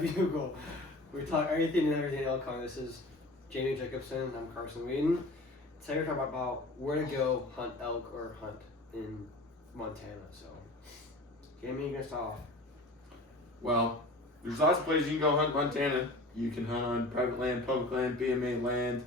Bugle. We talk everything and everything elk hunting. This is Jamie Jacobson. I'm Carson Whedon. Today we're talking about where to go hunt elk or hunt in Montana. So, Jamie, you're gonna start off. Well, there's lots of places you can go hunt in Montana. You can hunt on private land, public land, BMA land,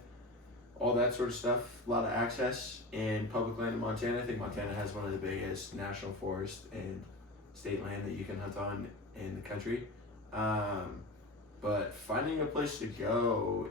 all that sort of stuff. A lot of access in public land in Montana. I think Montana has one of the biggest national forests and state land that you can hunt on in the country. But finding a place to go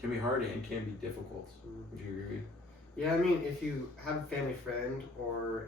can be hard and can be difficult. Would you agree? Yeah, I mean, if you have a family friend or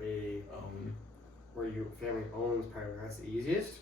where your family owns private land, that's the easiest.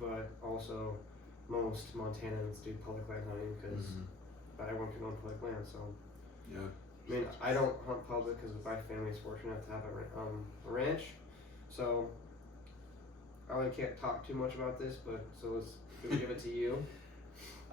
But also, most Montanans do public land hunting because not everyone can own public land. So, yeah. I mean, I don't hunt public because my family is fortunate enough to have a ranch. So, I really can't talk too much about this, but so let's give it to you.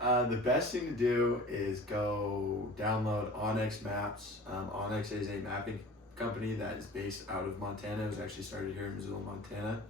The best thing to do is go download Onyx Maps. Onyx is a mapping company that is based out of Montana. It was actually started here in Missoula, Montana.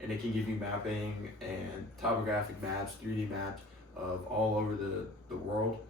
And it can give you mapping and topographic maps, 3D maps of all over the world.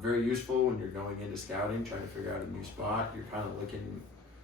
Very useful when you're going into scouting, trying to figure out a new spot. You're kind of looking,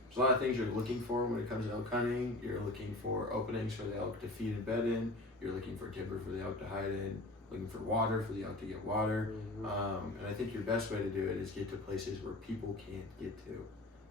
there's a lot of things you're looking for when it comes to elk hunting. You're looking for openings for the elk to feed and bed in. You're looking for timber for the elk to hide in. Looking for water for the elk to get water. And I think your best way to do it is get to places where people can't get to.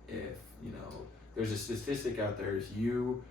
If, there's a statistic out there, if you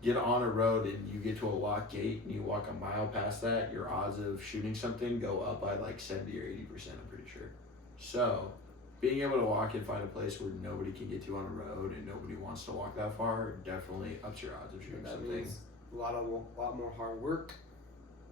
get on a road and you get to a locked gate and you walk a mile past that, your odds of shooting something go up by like 70 or 80%, I'm pretty sure. So, being able to walk and find a place where nobody can get to on a road and nobody wants to walk that far definitely ups your odds of shooting That something. means a lot more hard work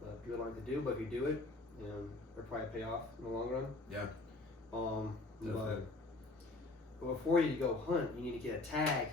that people don't like to do, but if you do it, it'll probably pay off in the long run. Yeah. But before you go hunt, you need to get a tag.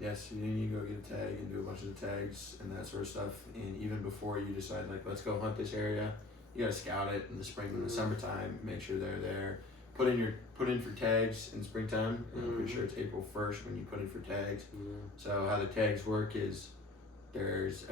Yes, you need to go get a tag and do a bunch of the tags and that sort of stuff. And even before you decide, like, let's go hunt this area, you gotta scout it in the spring and the summertime. Make sure they're there. Put in for tags in springtime. And I'm pretty sure it's April 1st when you put in for tags. So how the tags work is there's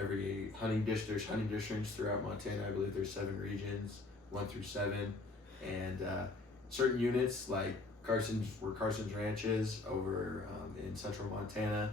hunting districts throughout Montana. I believe there's 7 regions, 1 through 7, and certain units like Carson's Ranch is over in central Montana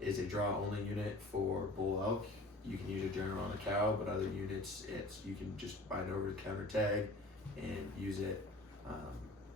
is a draw only unit for bull elk. You can use a general on a cow, but other units you can just buy an over the counter tag and use it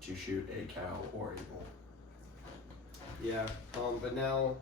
to shoot a cow or a bull. Yeah, but now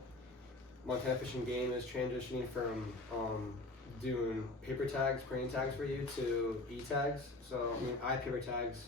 Montana Fish and Game is transitioning from doing paper tags, printing tags for you to e-tags. So, I mean, I have paper tags.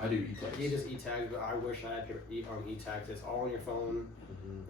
I do e-tags. You just e-tags, but I wish I had e-tags. It's all on your phone,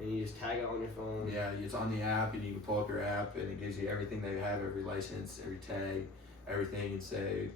and you just tag it on your phone. Yeah, it's on the app, and you can pull up your app, and it gives you everything they have, every license, every tag, everything, and say,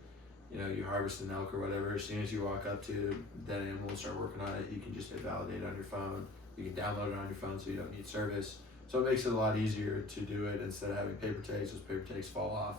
you harvest an elk or whatever. As soon as you walk up to that animal and start working on it, you can just hit validate on your phone. You can download it on your phone, so you don't need service. So it makes it a lot easier to do it instead of having paper tags. Those paper tags fall off,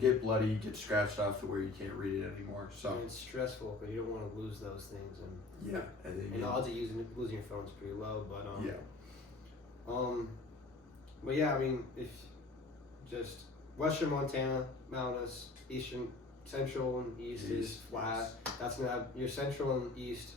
get bloody, get scratched off to where you can't read it anymore. So and it's stressful, but you don't want to lose those things. And yeah, the odds of losing your phone is pretty low. But but yeah, I mean, if just western Montana, mountainous, eastern, central and east is flat. That's gonna have your central and east.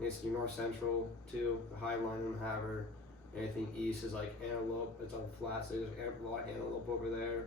It's your north central too. The high line and Havre. Anything east is like antelope. It's on flat, so there's a lot of antelope over there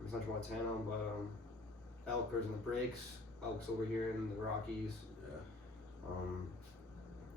in central Montana. But elk is in the breaks. Elk's over here in the Rockies. Yeah.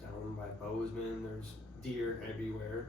Down by Bozeman, there's deer everywhere.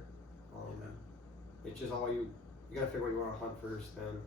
It's just all you gotta figure what you want to hunt first. Then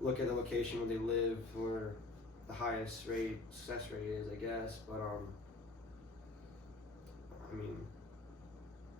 look at the location where they live, where the highest success rate is, I guess. But I mean,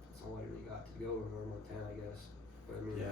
that's all I really got to go in North Montana, I guess. But I mean,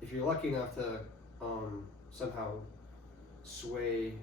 if you're lucky enough to somehow sway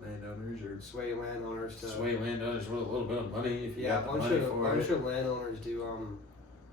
landowners to sway landowners with a little bit of money if you a got the money for it. bunch of landowners do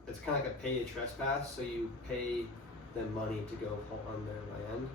it's kind of like a pay to trespass, so you pay them money to go on their land,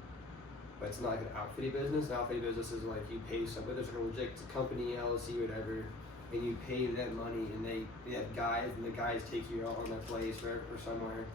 but it's not like an outfitting business. An outfitting business is like you pay somebody, there's a legit company, LLC, whatever, and you pay them money, and they have guys, and the guys take you out on their place or somewhere,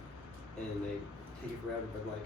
and they take you forever. But like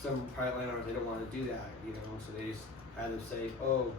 some private landowners, they don't want to do that, you know, so they just either say, oh,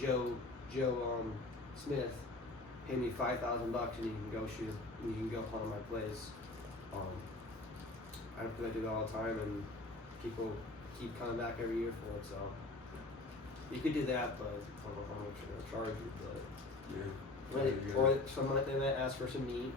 Joe Smith, pay me $5,000 and you can go shoot, you can go hunt on my place. I don't feel I do that all the time, and people keep coming back every year for it, so you could do that, but I don't know how much they're gonna charge you, but. Yeah. Or someone they might ask for some meat.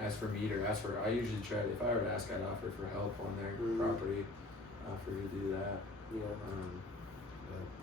Ask for meat or ask for. I usually try. If I were to ask, I'd offer for help on their property. Offer to do that. Yeah.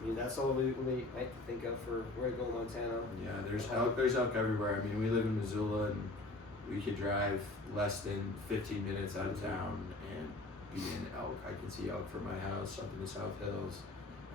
I mean, that's all we I think of for where to go in Montana. Yeah, there's elk. There's elk everywhere. I mean, we live in Missoula, and we could drive less than 15 minutes out of town and be in elk. I can see elk from my house up in the South Hills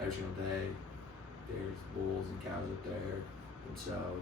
every single day. There's bulls and cows up there, and so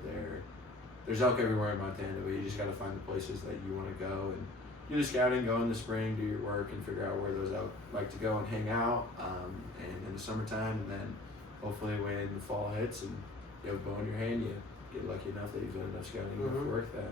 there's elk everywhere in Montana. But you just got to find the places that you want to go and do the scouting, go in the spring, do your work, and figure out where those elk like to go and hang out. And in the summertime, and then hopefully when the fall hits and you have a bow in your hand, you get lucky enough that you've done enough scouting enough work that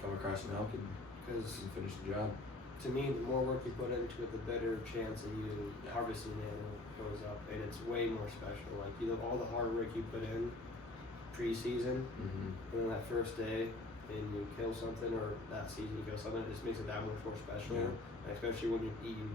come across an elk and finish the job. To me, the more work you put into it, the better chance of you harvesting the animal goes up, and it's way more special. Like, you know, all the hard work you put in pre-season, and then that first day, and you kill something, or that season you kill something, it just makes it that much more special. Yeah. And especially when you're eating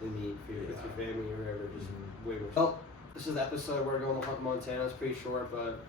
the meat with your family or whatever, just way more. Well, this is the episode we're going to hunt Montana. It's pretty short, but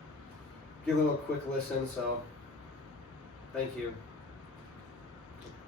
give it a little quick listen. So, thank you.